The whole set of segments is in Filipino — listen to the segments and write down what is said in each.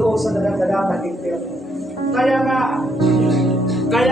doon sa dagat-dagat impyerno. Kaya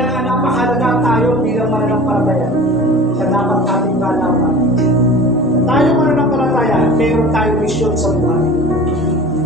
nga napakahalaga tayo bilang mananampalataya na dapat ating malaman. Tayo mananampalataya, meron tayong misyon sa buhay.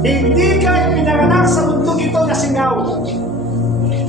Hindi ka ipinanganak sa mundong ito na singaw.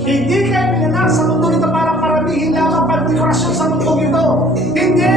Hindi ka ipinanganak sa mundong ito para paramihin lamang pagdekorasyon sa mundong ito. Hindi!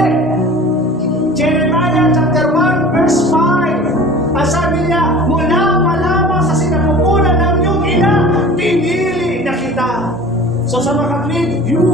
Jeremiah chapter 1 verse 5. Ang sabi niya, mula pa lamang sa sinapupunan ng iyong ina, pinili na kita. So sa mga kapatid, you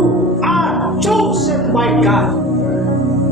are chosen by God.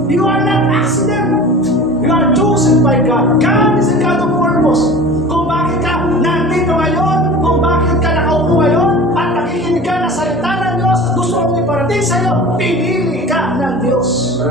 You are not accident. You are chosen by God. God is a God of purpose. Kung bakit ka nandito ngayon, kung bakit ka nakaupo ngayon, at nakikinig ka na salita ng Diyos, gusto kong iparating sa iyo, pinili ka ng Diyos.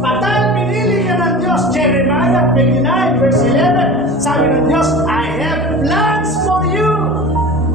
At dahil pinili ka ng Diyos, Jeremiah 29 verse 11, sabi ng Diyos, I have plans for you.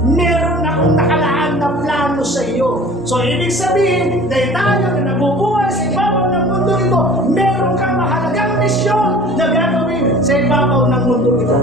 Meron akong nakalaan na plano sa iyo. So, ibig sabihin, dahil tayo na nabubuhay sa ibabaw ng mundo ito, meron kang mahalagang misyon na gagawin sa ibabaw ng mundo ito.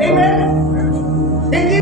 Amen? Hindi